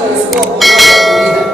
علم اس کو ہونا ضروری ہے۔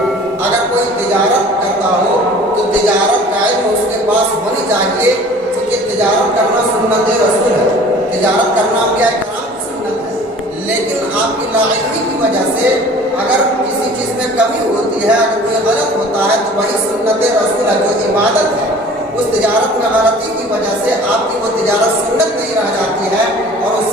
اگر کوئی تجارت کرتا ہو تو تجارت کا علم اس کے پاس ہونی چاہیے، کیونکہ تجارت کرنا سنت رسول ہے، تجارت کرنا انبیاء کرام کی سنت ہے۔ لیکن آپ کی لاعلمی کی وجہ سے اگر کسی چیز میں کمی ہوتی ہے، اگر کوئی غلط ہوتا ہے تو وہی سنت رسول ہے جو عبادت ہے، اس تجارت میں غلطی کی وجہ سے آپ کی وہ تجارت سنت نہیں رہ جاتی ہے اور اس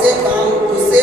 سے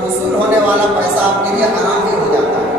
حصول ہونے والا پیسہ آپ کے لیے حرام بھی ہو جاتا ہے۔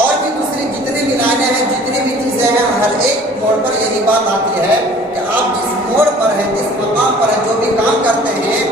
اور بھی دوسری جتنی بھی لائنیں ہیں، جتنی بھی چیزیں ہیں، ہر ایک موڑ پر یہی بات آتی ہے کہ آپ جس موڑ پر ہیں، جس مقام پر ہیں، جو بھی کام کرتے ہیں،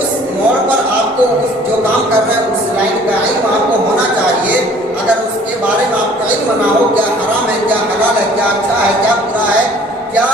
اس موڑ پر آپ کو جو کام کر رہے ہیں اس لائن کا علم آپ کو ہونا چاہیے۔ اگر اس کے بارے میں آپ کو علم نہ ہو، کیا حرام ہے، کیا حلال ہے، کیا اچھا ہے، کیا برا ہے، کیا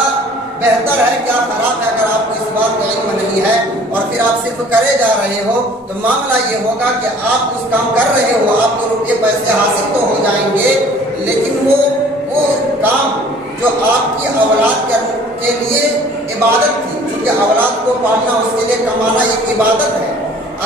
بہتر ہے، کیا خراب ہے، اگر آپ کو اس بات کا علم نہیں ہے اور پھر آپ صرف کرے جا رہے ہو تو معاملہ یہ ہوگا کہ آپ اس کام کر رہے ہو، آپ کو روپے پیسے حاصل تو ہو جائیں گے، لیکن وہ کام جو آپ کی اولاد کے لیے عبادت تھی، کیونکہ اولاد کو پالنا، اس کے لیے کمانا ایک عبادت ہے،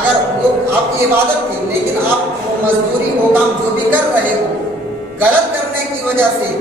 اگر وہ آپ کی عبادت تھی لیکن آپ وہ مزدوری وہ کام جو بھی کر رہے ہو غلط کرنے کی وجہ سے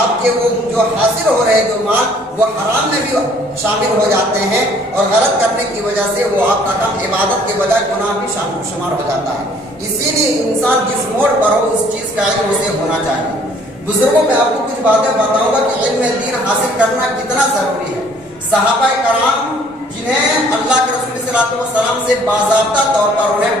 آپ کے وہ جو حاصل ہو رہے جو مال وہ حرام میں بھی شامل ہو جاتے ہیں، اور غلط کرنے کی وجہ سے وہ آپ کا کام عبادت کے بجائے گناہ بھی شمار ہو جاتا ہے۔ اسی لیے انسان جس موڑ پر ہو اس چیز کا علم اسے ہونا چاہیے۔ بزرگوں میں آپ کو کچھ باتیں بتاؤں گا کہ علم دین حاصل کرنا کتنا ضروری ہے۔ صحابہ کرام جنہیں اللہ کے رسول صلی اللہ علیہ وسلم سے باضابطہ طور پر انہیں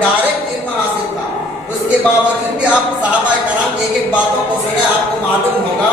ڈائریکٹ علم حاصل تھا، اس کے باوجود بھی آپ صحابہ کرام کی ایک ایک باتوں کو سنیں، آپ کو معلوم ہوگا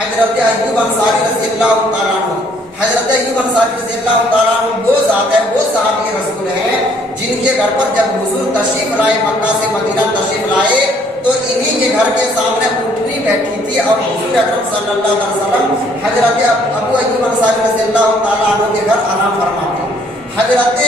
حضرت ایوب انصاری رضی اللہ تعالیٰ عنہ، حضرت ایوب انصاری رضی اللہ تعالیٰ عنہ وہ ذات ہے، وہ صحابی رسول ہیں جن کے گھر پر جب حضور تشریف لائے، مکہ سے مدینہ تشریف لائے، تو انہی کے گھر کے سامنے اونٹنی بیٹھی تھی اور حضور اکرم صلی اللہ علیہ وسلم حضرت ابو ایوب انصاری رضی اللہ تعالیٰ عنہ کے گھر آنا فرماتے۔ حضرت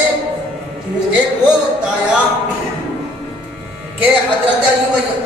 ایک وہ آیا کہ حضرت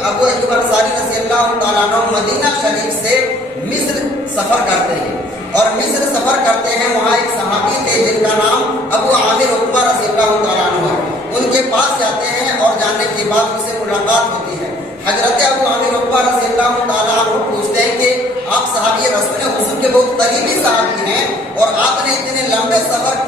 ابو ایوب انصاری رضی اللہ تعالیٰ عنہ مدینہ شریف سے مصر سفر کرتے ہیں، اور مصر سفر کرتے ہیں، وہاں ایک صحابی تھے جن کا نام ابو عامر عقبہ رضی اللہ تعالیٰ عنہ ہے، ان کے پاس جاتے ہیں اور جانے کے بعد ان سے ملاقات ہوتی ہے۔ حضرت ابو عامر عقبہ رضی اللہ تعالیٰ عنہ پوچھتے ہیں کہ آپ صحابی رسول حضور کے بہت قریبی صحابی ہیں اور آپ نے اتنے لمبے سفر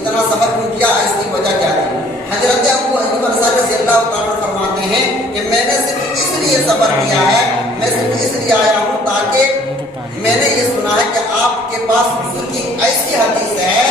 اتنا سفر کیوں کیا، اس کی وجہ کیا تھی؟ حضرت ابو ایوب انصاری رضی اللہ تعالیٰ فرماتے ہیں کہ میں نے صرف اس لیے سفر کیا ہے، میں صرف اس لیے آیا ہوں تاکہ میں نے یہ سنا ہے کہ آپ کے پاس حضور کی ایسی حدیث ہے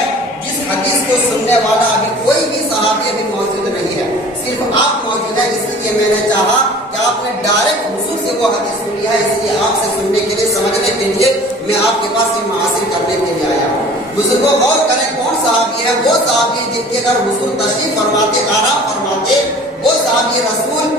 جس حدیث کو سننے والا ابھی کوئی بھی صحابی ابھی موجود نہیں ہے، صرف آپ موجود ہیں، اس لیے میں نے چاہا کہ آپ نے ڈائریکٹ حضور سے وہ حدیث سنی ہے، اس لیے آپ سے سننے کے لیے، سمجھنے کے لیے میں آپ کے پاس علم حاصل کرنے کے لیے آیا ہوں۔ بزرگوں غور کریں کون صحابی ہے؟ وہ صحابی جن کے گھر حضور تشریف فرماتے، آرام فرماتے، وہ صحابی رسول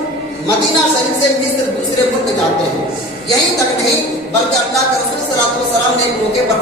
مدینہ شریف سے مصر دوسرے ملک جاتے ہیں۔ یہیں تک نہیں بلکہ اللہ کے رسول صلی اللہ علیہ وسلم نے ایک موقع پر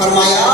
فرمایا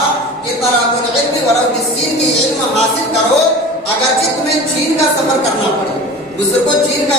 کہ طلب العلم ولو بالسین کی علم حاصل کرو اگرچہ تمہیں چین کا سفر کرنا پڑے۔ بزرگوں چین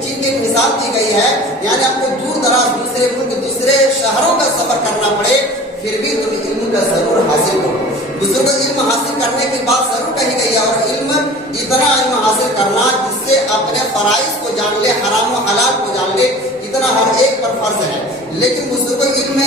کی ایک مثال دی گئی ہے، یعنی آپ کو دور دراز دوسرے ملک دوسرے شہروں کا سفر کرنا پڑے پھر بھی تم علم کا ضرور حاصل کرو۔ بزرگوں علم حاصل کرنے کی بات ضرور کہی گئی ہے، اور علم اتنا علم حاصل کرنا جس سے اپنے فرائض کو جان لے، حرام و حلال کو جان لے، اتنا ہر ایک پر فرض ہے۔ لیکن بزرگوں علم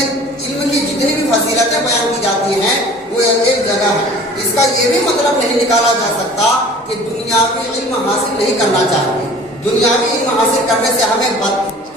کی جتنی بھی فضیلتیں بیان کی جاتی ہیں وہ ایک جگہ ہے، اس کا یہ بھی مطلب نہیں نکالا جا سکتا کہ دنیاوی علم حاصل نہیں کرنا چاہتے۔ دنیاوی علم حاصل کرنے سے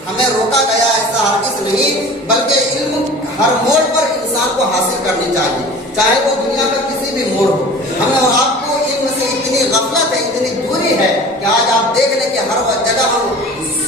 ہمیں روکا گیا، ایسا ہرگز نہیں، بلکہ علم ہر موڑ پر انسان کو حاصل کرنی چاہیے، چاہے وہ دنیا کا کسی بھی موڑ ہو۔ ہمیں اور آپ کو علم سے اتنی غفلت ہے، اتنی دوری ہے کہ آج آپ دیکھ لیں کہ ہر جگہ ہم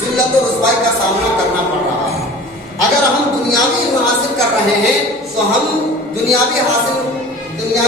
ذلت و رسوائی کا سامنا کرنا پڑ رہا ہے۔ اگر ہم دنیاوی علم حاصل کر رہے ہیں تو ہم دنیاوی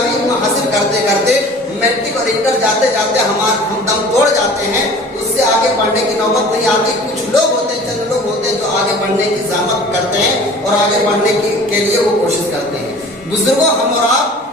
علم حاصل کرتے کرتے میٹرک اور انٹر جاتے جاتے ہم دم توڑ جاتے ہیں، اس سے آگے بڑھنے کی نوبت نہیں آتی۔ کچھ لوگ ہوتے ہیں، چند لوگ ہوتے ہیں جو آگے بڑھنے کی زحمت کرتے ہیں اور آگے بڑھنے کے لیے وہ کوشش کرتے ہیں۔ بزرگوں ہم اور آپ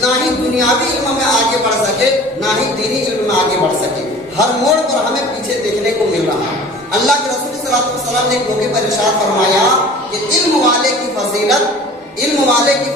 نہ ہی دنیاوی علم میں آگے بڑھ سکے، نہ ہی دینی علم میں آگے بڑھ سکے، ہر موڑ پر ہمیں پیچھے دیکھنے کو مل رہا ہے۔ اللہ کے رسول صلی اللہ علیہ وسلم نے ایک موقع پر ارشاد فرمایا کہ علم والے کی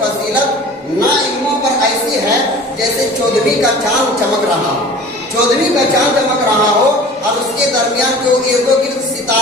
فضیلت نہ علموں پر ایسی ہے جیسے چودھویں کا چاند چمک رہا ہو، چودھویں کا چاند چمک رہا ہو اور اس کے درمیان جو ارد و گرد ستارے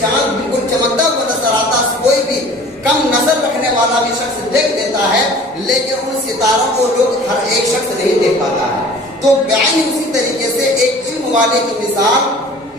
चांद बिल्कुल चमकता हुआ नजर आता, कोई भी कम नजर रखने वाला भी शख्स देख लेता है, लेकिन उन सितारों को लोग हर एक शख्स नहीं देख पाता है। तो बेआइन उसी तरीके से एक इल्म वाले की मिसाल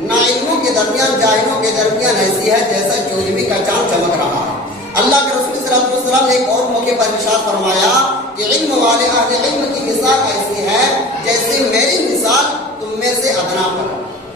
नाइल्मों के दरमियान, जाहिलों के दरमियान ऐसी है जैसा चौदहवीं का चांद चमक रहा है। अल्लाह के रसूल सल्लल्लाहु अलैहि वसल्लम ने एक और मौके पर इरशाद फरमाया कि इल्म वाले अहले इल्म की मिसाल ऐसी है जैसे मेरी मिसाल तुम में से अदना पर।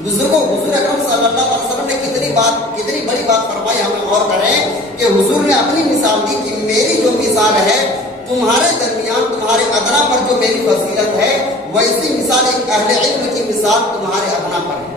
बुजुर्गों, हुजूर अकरम सल्लल्लाहु अलैहि वसल्लम ने कितनी बड़ी बात फरमाई, हमें गौर करें कि हुजूर ने अपनी मिसाल दी कि मेरी जो मिसाल है तुम्हारे दरमियान, तुम्हारे अदना पर जो मेरी फजीलत है, वैसी मिसाल एक अहले इल्म की मिसाल तुम्हारे अदना पर है।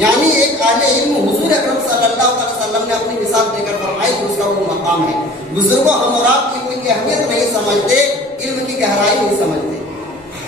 यानी एक अहले इल्म हुजूर अकरम सल्लल्लाहु अलैहि वसल्लम ने अपनी मिसाल देकर फरमाई कि उसका वो मकाम है। बुजुर्गों, हम और आप इल्म की अहमियत नहीं समझते, इल्म की गहराई नहीं समझते।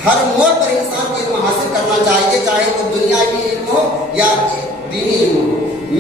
हर मोड़ पर इंसान को इल्म हासिल करना चाहिए, चाहे वो दुनियावी इल्म हो या दीनी इल्म हो।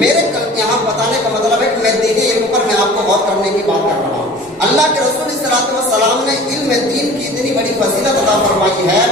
मेरे यहाँ बताने का मतलब है कि मैं दीनी इल्म पर मैं आपको गौर करने की बात कर रहा हूँ। अल्लाह के रसूल सल्लल्लाहु अलैहि वसल्लम ने इल्म दीन की इतनी बड़ी फजीलत अता फरमाई है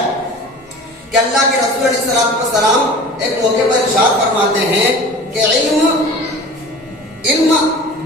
कि अल्लाह के रसूल सल्लल्लाहु अलैहि वसल्लम एक मौके पर इरशाद फरमाते हैं कि इल्म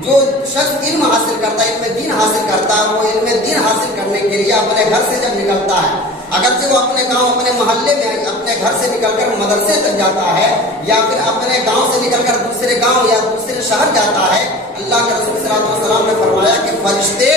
जो शख्स इल्म हासिल करता है, इल्म दीन हासिल करता है, वो इल्म दीन हासिल करने के लिए अपने घर से जब निकलता है, अगरचे वो अपने गांव, अपने मोहल्ले में, अपने घर से निकलकर मदरसे तक जाता है या फिर अपने गांव से निकलकर दूसरे गांव या दूसरे शहर जाता है, अल्लाह के रसूल सल्लल्लाहु अलैहि वसल्लम ने फरमाया कि फरिश्ते,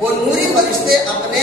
वो नूरी फरिश्ते अपने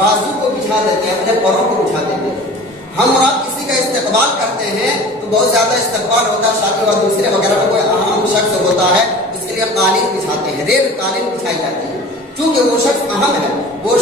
बाजू को बिछा देते हैं, अपने पैरों को बिछा देते हैं। हम और आप किसी का इस्तकबाल करते हैं तो बहुत ज्यादा इस्तकबाल होता है, शादी और दूसरे वगैरह में कोई अहम शख्स होता है, उसके लिए कालीन बिछाते हैं, रेल कालीन बिछाई जाती है, क्योंकि वो शख्स अहम है, वो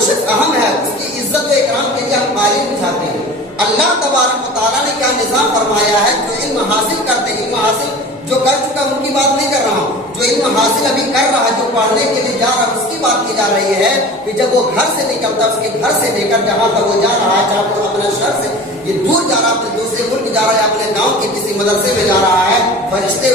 शख्स अहम है, उसकी इज्जत व इकराम के लिए हम कालीन बिछाते हैं। अल्लाह तबारक व तआला ने क्या निजाम फरमाया है, जो इल्म हासिल करते हैं, इल्म हासिल जो कर चुका उनकी बात नहीं कर रहा हूँ, जो इल्म हासिल अभी कर रहा है, जो पढ़ने के लिए जा रहा है, उसकी बात की जा रही है कि जब वो घर से निकलता है, उसके घर से लेकर जहाँ तक वो जा रहा है, चाहे वो अपने शहर से ये दूर जा रहा है, अपने दूसरे मुल्क जा रहा है, अपने गाँव के किसी मदरसे में जा रहा है, फरिश्ते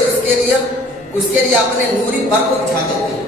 उसके लिए अपने नूरी पर को बिछा देते हैं।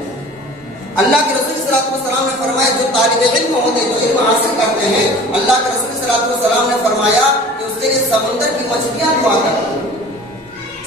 अल्लाह के रसूल सल्लल्लाहु अलैहि वसल्लम ने फरमाया जो तालिब इल्म होते हैं, जो इल्म हासिल करते हैं, अल्लाह के रसूल सल्लल्लाहु अलैहि वसल्लम ने फरमाया कि उसके लिए समुद्र की मछलियां दुआ करती हैं,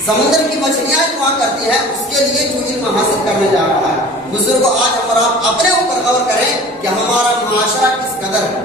समुद्र की मछलियां दुआ करती है उसके लिए जो इल्म हासिल करने जा रहा है। बुजुर्गों, आज हम और आप अपने ऊपर गौर करें कि हमारा मुआशरा किस कदर है,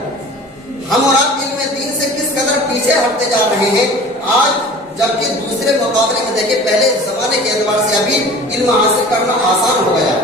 हम और आप इल्म दीन से किस कदर पीछे हटते जा रहे हैं। आज जबकि दूसरे मुकाबले में देखिए, पहले जमाने के एतबार से अभी इल्म हासिल करना आसान हो गया,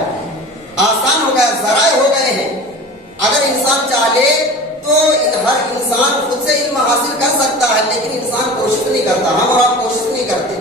जराए हो गए हैं। अगर इंसान चाहे तो हर इंसान खुद से इल्म हासिल कर सकता है, लेकिन इंसान कोशिश नहीं करता, हम और आप कोशिश नहीं करते।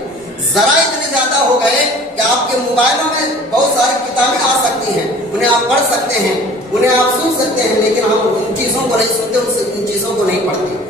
जरा इतने ज्यादा हो गए कि आपके मोबाइलों में बहुत सारी किताबें आ सकती हैं, उन्हें आप पढ़ सकते हैं, उन्हें आप सुन सकते हैं, लेकिन हम उन चीजों को नहीं सुनते, उन चीजों को नहीं पढ़ते।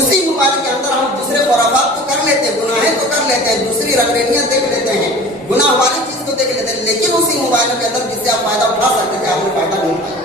उसी मोबाइल के अंदर हम दूसरे खुराफात तो कर लेते हैं, गुनाहें तो कर लेते हैं, दूसरी रंगरेलियां देख लेते हैं, गुनाह वाली चीज को देख लेते हैं, लेकिन उसी मोबाइल के अंदर जिससे आप फायदा उठा सकते थे, आपने फायदा नहीं उठाया।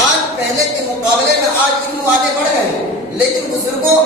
आज पहले के मुकाबले में आज इल्म वाले बढ़ गए हैं, लेकिन बुजुर्गों,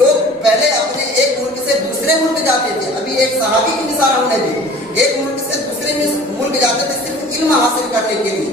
लोग पहले अपने एक मुल्क से दूसरे मुल्क जाते थे। अभी एक सहाबी की मिसाल हमने दी, एक मुल्क से दूसरे मुल्क जाते थे सिर्फ इल्म हासिल करने के लिए।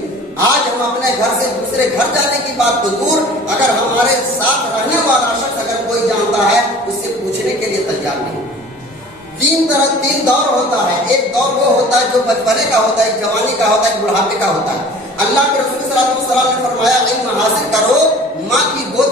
आज हम अपने घर से दूसरे घर जाने की बात तो दूर, अगर हमारे साथ रहने वाला शख्स अगर कोई जानता है, उससे पूछने के लिए तैयार नहीं। तीन दौर होता है, एक दौर वो होता है जो बचपने का होता है, एक जवानी का होता है, एक बुढ़ापे का होता है। अल्लाह के रसूल सल्लल्लाहु अलैहि वसल्लम ने फरमाया इल्म हासिल करो माँ की गोद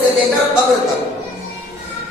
से लेकर कब्र तक।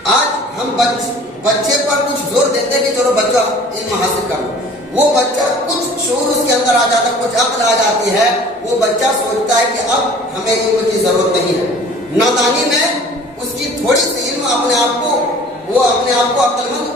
आज हम बच्चे पर कुछ जोर देते हैं कि चलो बच्चा इल्म हासिल करो, वो बच्चा कुछ शऊर उसके अंदर आ जाता है, कुछ अक्ल आ जाती है, वो बच्चा सोचता है कि अब हमें इल्म की जरूरत नहीं है। नादानी में उसकी थोड़ी सी इल्म अपने आप को अक्लमंद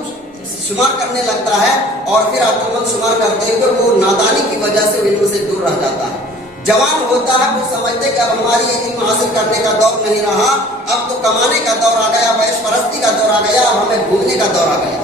शुमार करने लगता है, और फिर अक्लमंद शुमार करते हुए वो नादानी की वजह से इल्म से दूर रह जाता है। जवान होता है, वो समझते कि अब हमारी ये इल्म हासिल करने का दौर नहीं रहा, अब तो कमाने का दौर आ गया, वैश परस्ती का दौर आ गया, अब हमें घूमने का दौर आ गया।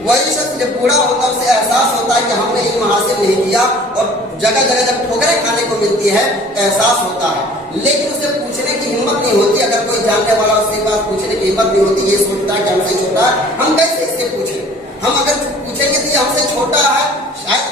वही शख्स जब बूढ़ा होता है, उसे एहसास होता है कि हमने इल्म हासिल नहीं किया, और जगह जगह जब ठोकरें खाने को मिलती है एहसास होता है, लेकिन उसे पूछने की हिम्मत नहीं होती। अगर कोई जानने वाला उसके पास पूछने की हिम्मत नहीं होती, ये सोचता है कि हमसे छोटा है, हम कैसे इससे पूछें। हम अगर पूछेंगे तो हमसे छोटा है, शायद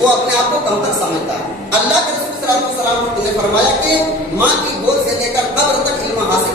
वो अपने आप को कमतर समझता है। अल्लाह के रसूल सल्लल्लाहु अलैहि वसल्लम ने फरमाया कि माँ की गोद से लेकर कब्र तक इल्म हासिल